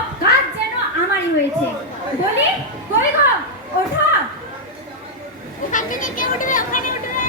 সব কাজ যেন আমারই হয়েছে। বলি কই গো, ওঠো। ওখান থেকে কে উঠবে? ওখানে উঠবে।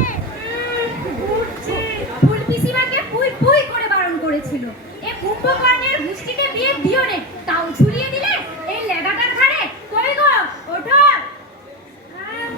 উঠছি। ফুল পিসিমাকে পুই পুই করে বারণ করেছিল, এ কুম্ভকর্ণের গুষ্টিতে বিয়ে দিও নে, তাও ঝুলিয়ে দিলে এই লেগাটার ঘাড়ে। কই গো, ওঠো।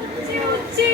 উঠছি উঠছি।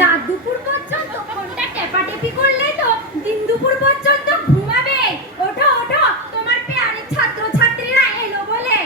রাত দুপুর পর্যন্ত ফোনটা টেপাটেপি করলেই তো দিন দুপুর পর্যন্ত ঘুমাবে। ওঠো ওঠো, তোমার পেয়ারে ছাত্র ছাত্রীরা এলো বলে।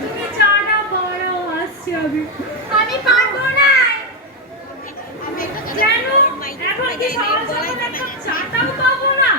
তুমি জানা বড় আসছি আমি পারবো না। কেন এখন কি সকাল সকাল একটা চাটাও পাবো না?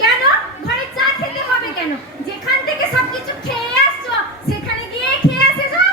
কেন ঘরে চা খেতে হবে কেন? যেখান থেকে সবকিছু খেয়ে আসছো সেখানে গিয়ে খেয়ে আসে যাও।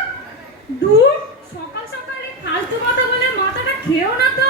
দূর, সকাল সকালে ফালতু কথা বলে মাথাটা খেও না তো।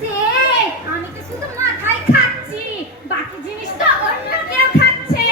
সে আমি তো শুধু মাথায় খাচ্ছি, বাকি জিনিস তো অন্য কেউ খাচ্ছে।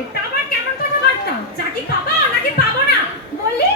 এটা আবার কেমন কথাবার্তা? চা কি পাবো নাকি পাবো না? বলি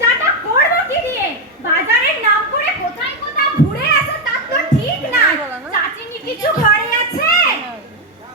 চাটা করবো কি দিয়ে? বাজারের নাম করে কোথায় কোথায় ঘুরে আসো তার তো ঠিক নাই। চাচিনি কিছু ঘরে আছে?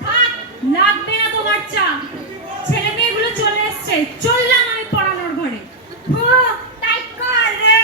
থাক, লাগবে না তোমার চা। ছেলে মেয়েগুলো চলে এসছে, চললাম আমি পড়ানোর ঘরে। তাই কর রে।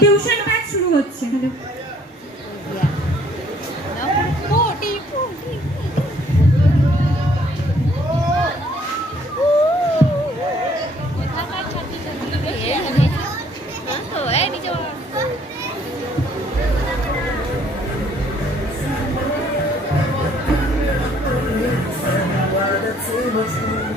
টিউশন ব্যাচ শুরু হচ্ছে।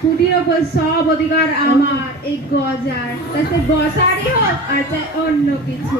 খুদির ওপর সব অধিকার আমার, এই গজার, তাতে বসারই হোক আর চাই অন্য কিছু।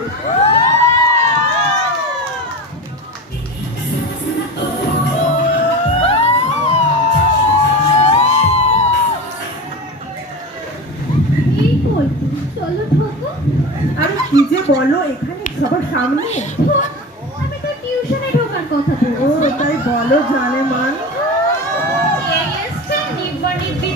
চলো ঢোকো। আরে কি যে বলো এখানে সবার সামনে? আমি তো টিউশনে ঢোকার কথা ও তাই বলো জানে মান।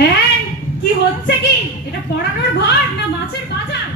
হ্যাঁ, কি হচ্ছে কি? এটা পড়ানোর ঘর না মাছের বাজার?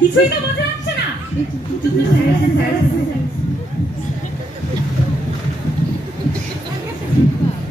কিছুই তো বোঝা যাচ্ছে না।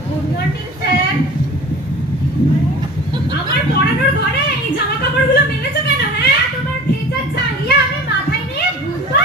Good morning sir. আমার পড়ানোর ঘরে এই জামা কাপড়গুলো মেলেছো কেন? হ্যাঁ, তোমার ভেজা জাঙ্গিয়া আমি মাথায় নিয়ে ঘুরবো?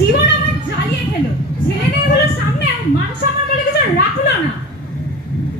জীবন আমার জ্বালিয়ে খেলো। ছেলে মেয়েগুলোর সামনে মান সম্মান বলে কিছু রাখলো না।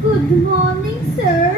Good morning sir.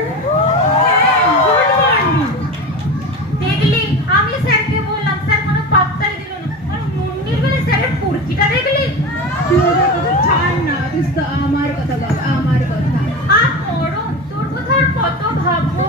Good morning. দেখলি, আমি স্যারকে বললাম, স্যার কোনো পাত্তাই দিল না। আর মন্দির বলে স্যারের পুরকিটা দেখলি? তুই ওদের কথা ছাড় না, তুই তো আমার কথা বাবা, আমার কথা। আর মরণ, তোর কথা আর কত ভাববো?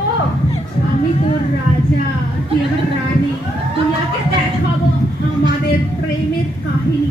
আমি তোর রাজা, তুই আমার রানী। দুনিয়াকে দেখাবো আমাদের প্রেমের কাহিনী।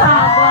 বাবা,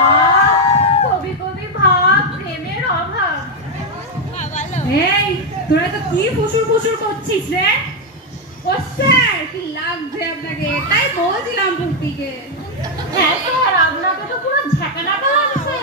কবি কবি ভাব, প্রেমের অভাব। এই, তোরা তো কি ফুসুর ফুসুর করছিস রে? ও স্যার, কি লাগছে আপনাকে? তাই বলছিলাম পুটিকে। হ্যাঁ স্যার, আপনাকে তো পুরো ঝাঁকানাকা লাগছে।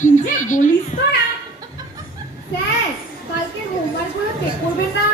কি যে বলিস তোরা? স্যার, কালকে হোমওয়ার্কগুলো চেক করবেন না?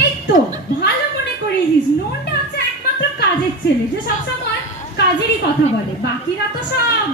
এই তো ভালো মনে করিয়েছিস। নন্ডা হচ্ছে একমাত্র কাজের ছেলে যে সবসময় কাজেরই কথা বলে, বাকিরা তো সব।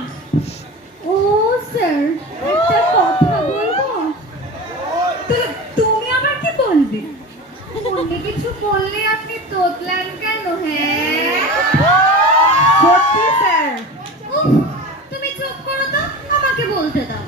ও স্যার, একটা কথা বলবো? তুমি আবার কি বলবে? অন্য কিছু বললে আপনি তোতলান কেন? হ্যাঁ, সত্যি স্যার। উফ, তুমি চুপ করো তো, আমাকে বলতে দাও।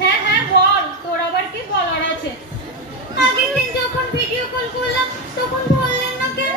হ্যাঁ হ্যাঁ বল, তোর আবার কি বলার আছে? আগের দিন যখন ভিডিও কল করলাম তখন বললেন না কেন?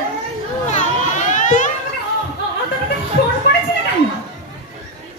তুই আমাকে অতটাকে ফোন করেছিলে কেন?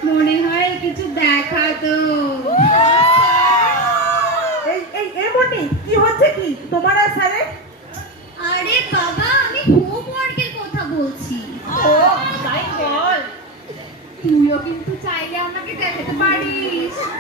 মনে হয় কিছু দেখা তো। এই মনি কি হচ্ছে কি তোমার আর স্যারের? আরে বাবা, আমি হোমওয়ার্কের কথা বলছি।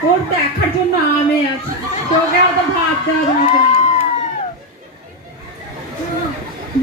ওর দেখার জন্য আমি আছি, তোকে অত ভাবতে হবে না তুমি।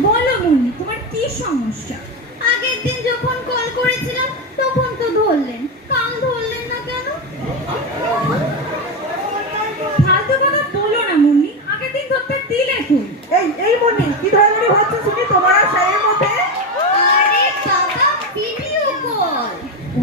বলো মুন্নি, তোমার কি সমস্যা? আগের দিন যখন কল করেছিলাম তখন তো ধরলেন, কাল ধরলেন না কেন? ফালতু কথা বলো না মুন্নি, আগের দিন ধরতে দিলে কই? এই মনি কি ধরনের হচ্ছে শুনি তোমার আর স্যারের মধ্যে? আরে বাবা, ভিডিও কল। ও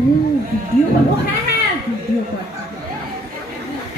ভিডিও কল, হ্যাঁ হ্যাঁ ভিডিও কল।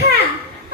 হ্যাঁ,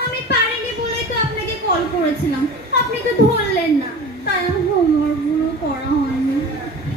আমি পারিনি বলে তো আপনাকে কল করেছিলাম, আপনি তো ধরলেন না, তাই আমার হোমওয়ার্কগুলো করা হয়নি।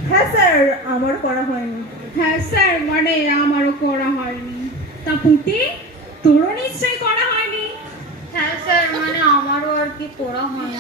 হ্যাঁ স্যার, আমার করা হয়নি। হ্যাঁ স্যার, মানে আমারও করা হয়নি। তা পুটি, তোরও নিশ্চয়ই করা হয়নি। হ্যাঁ স্যার, মানে আমারও আর কি করা হয়নি।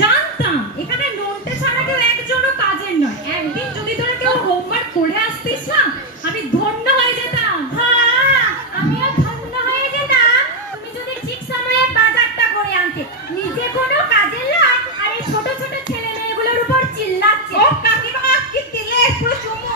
জানতাম এখানে নোটে ছাড়া কেউ একজনও কাজের নয়। একদিন যদি তোরা কেউ হোমওয়ার্ক করে আসতিস না, আমি ধন্য হয়ে যেতাম। হ্যাঁ, আমিও ধন্য হয়ে যেতাম তুমি যদি ঠিক সময়ে বাজারটা করে আনতে। নিজে কোনো কাজের নয়, আর এই ছোট ছোট ছেলে মেয়েগুলোর উপর চিল্লাচ্ছে। ও কাকিমা, কি দিলে পুরো চুমু।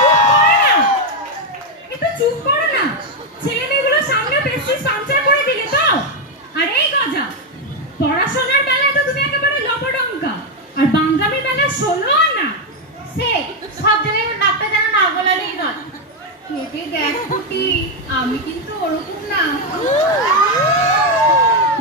চুপ করো না, একটু চুপ করো না। ছেলে মেয়েগুলোর সামনে বেশি সঞ্চয় করে দিলে তো। আর এই গজা, পড়াশোনার বেলায় তো তুমি একেবারে লবডঙ্কা, আর বাংলামি বেলায় 16 আনা। সে সব জায়গায় নাপটা যেন না গলালেই নয়। কেটে দেখ পুটি, আমি কিন্তু ওরকম না।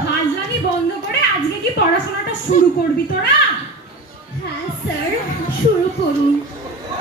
ফাজলামি বন্ধ করে আজকে কি পড়াশোনাটা শুরু করবি তোরা? হ্যাঁ স্যার, শুরু করুন।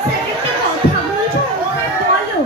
স্যার, একটা কথা বলবো? হ্যাঁ, বলো।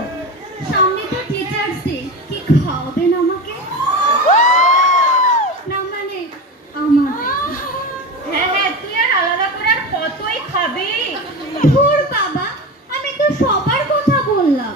সামনে তো টিচার্স ডে, কি খাওয়াবেন আমাকে? না মানে আমাদের। হ্যাঁ হ্যাঁ, তুই আর আলাদা করে আর কতই খাবি? ধুর বাবা, আমি তো সবার কথা বললাম।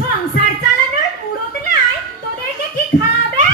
সংসার চালানোর মুরত নাই, তোদেরকে কি খাওয়াবে?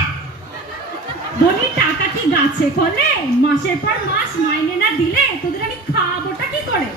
বলি, টাকা কি গাছে ফলে? মাসের পর মাস মাইনে না দিলে তোদের আমি খাওয়াবোটা কি করে?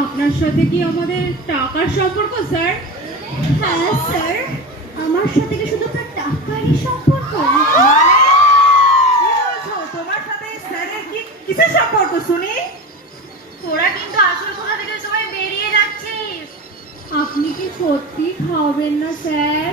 আপনার সাথে কি আমাদের টাকার সম্পর্ক স্যার? হ্যাঁ স্যার, আমার সাথে কি শুধু তার টাকারই সম্পর্ক? মানে কি বলছো? তোমার সাথে স্যারের কি কিসের সম্পর্ক শুনি? তোরা কিন্তু আসল কথা থেকে সবাই বেরিয়ে যাচ্ছিস। আপনি কি সত্যি খাওয়াবেন না স্যার?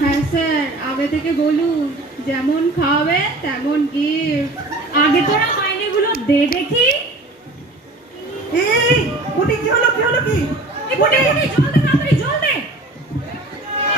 হ্যাঁ স্যার, আগে থেকে বলুন, যেমন খাওয়াবে তেমন গিফট। আগে তোরা মাইনেগুলো দে দেখি। এই মনি, কি হলো কি হলো কি? এই পুটি পুটি, জল দে তাড়াতাড়ি, জল দে।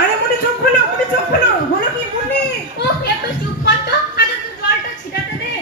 আরে মনি চোখ খোলো, মনি চোখ খোলো, হলো কি মনি? ও একটু চুপ কর তো, আগে তুই জলটা ছিটাতে দে।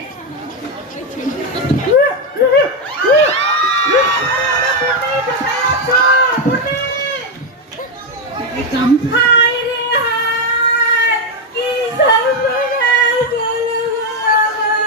হায় রে হায়, কি সর্বনাশ হলো গো আমার।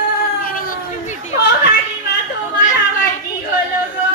ও কাকিমা, তোমার আবার কি হলো গো?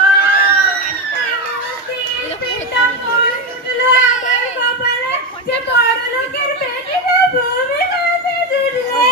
এমন তিল তিনটা মোড় উঠলো আমার কপালে, যে বড়লোকের বেটিটা বমি করতে ছুটলে।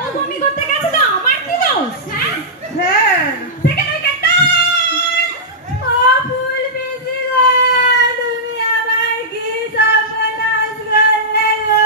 ও বমি করতে গেছে তো আমার কি দোষ? হ্যাঁ, হ্যাঁ সেখানে কেটে ও ফুল বেশি গো, তুমি আমার কি সর্বনাশ করলে গো?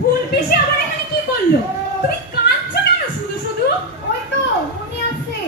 ফুল পিসি আবার এখানে কি করলো? তুমি কাঁদছো কেন শুধু শুধু? ওই তো উনি আছে।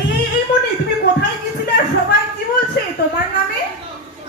এই মনি, তুমি কোথায় গিয়েছিলে আর সবাই কি বলছে তোমার নামে?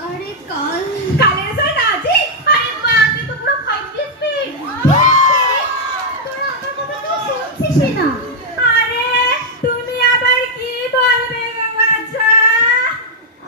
আরে কাল কালের স্যার আজি? আরে মা, তুই তো পুরো 5 স্পিড। তোরা আমার কথা তো শুনছিস না। আরে তুমি আবার কি বলবে গো বাচ্চা?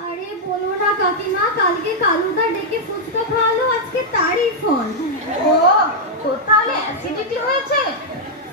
আরে বলো না কাকিমা, কালকে কালুদা ডেকে ফুচকা খাওয়ালো, আজকে তারই ফল। ও, তোর তাহলে অ্যাসিডিটি হয়েছে?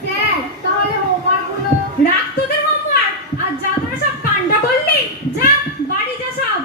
স্যার, তাহলে হোমওয়ার্কগুলো রাখ, তোদের হোমওয়ার্ক। আর যা তোরা সব কাণ্ড করলি, যা বাড়ি যা সব।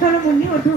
চলো মনি, ওঠো।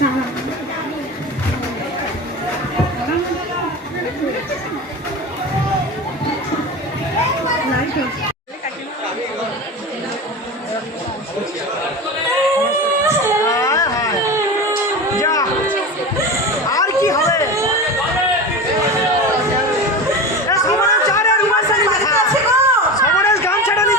চলো।